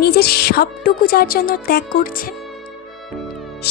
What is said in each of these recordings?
নিজের সবটুকু যার জন্য ত্যাগ করছেন,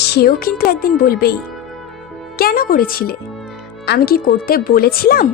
সেও কিন্তু একদিন বলবেই, কেন করেছিলে? আমি কি করতে বলেছিলাম?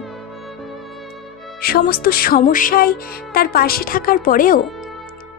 সমস্ত সমস্যায় তার পাশে থাকার পরেও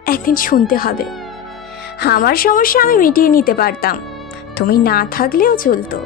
একদিন শুনতে হবে, আমার সমস্যা আমি মিটিয়ে নিতে পারতাম, তুমি না থাকলেও চলতো।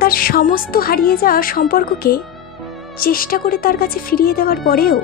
তার সমস্ত হারিয়ে যাওয়া সম্পর্ককে চেষ্টা করে তার কাছে ফিরিয়ে দেওয়ার পরেও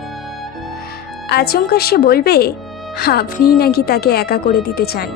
আচমকা সে বলবে আপনিই নাকি তাকে একা করে দিতে চান।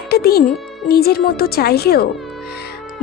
একটা দিন নিজের মতো চাইলেও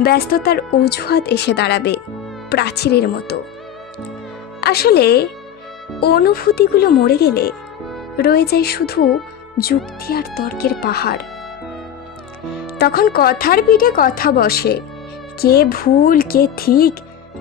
ব্যস্ততার অজুহাত এসে দাঁড়াবে প্রাচীরের মতো। আসলে অনুভূতিগুলো মরে গেলে রয়ে যায় শুধু যুক্তি আর তর্কের পাহাড়। তখন কথার পিঠে কথা বসে, কে ভুল কে ঠিক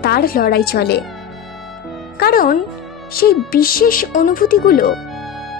তার লড়াই চলে, কারণ সেই বিশেষ অনুভূতিগুলো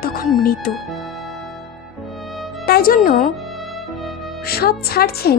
তখন মৃত। তাই জন্য সব ছাড়ছেন,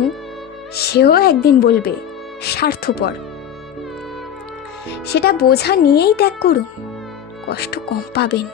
সেও একদিন বলবে স্বার্থপর। সেটা বোঝা নিয়েই ত্যাগ করুন, কষ্ট কম পাবেন।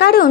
কারণ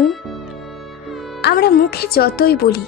আমরা মুখে যতই বলি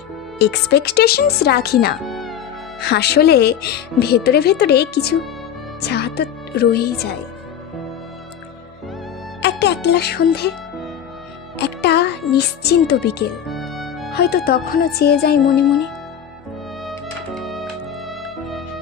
এক্সপেকটেশনস রাখি না, আসলে ভেতরে ভেতরে কিছু চাহা তো রয়েই যায়। একটা একলা সন্ধে, একটা নিশ্চিন্ত বিকেল, হয়তো তখনও চেয়ে যায় মনে মনে।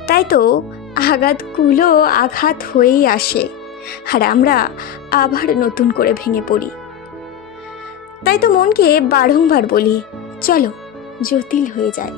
তাই তো আঘাতগুলো আঘাত হয়েই আসে, আর আমরা আবার নতুন করে ভেঙে পড়ি। তাই তো মনকে বারংবার বলি, চলো জটিল হয়ে যায়।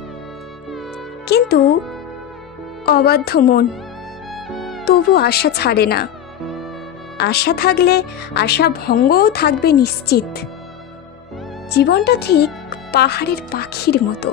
কিন্তু অবাধ্য মন তবু আশা ছাড়ে না। আশা থাকলে আশা ভঙ্গও থাকবে নিশ্চিত। জীবনটা ঠিক পাহাড়ের পাখির মতো,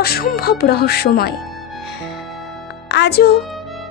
অসম্ভব রহস্যময়। আজও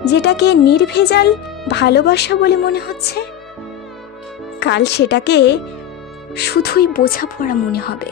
যেটাকে নির্ভেজাল ভালোবাসা বলে মনে হচ্ছে, কাল সেটাকে শুধুই বোঝাপড়া মনে হবে।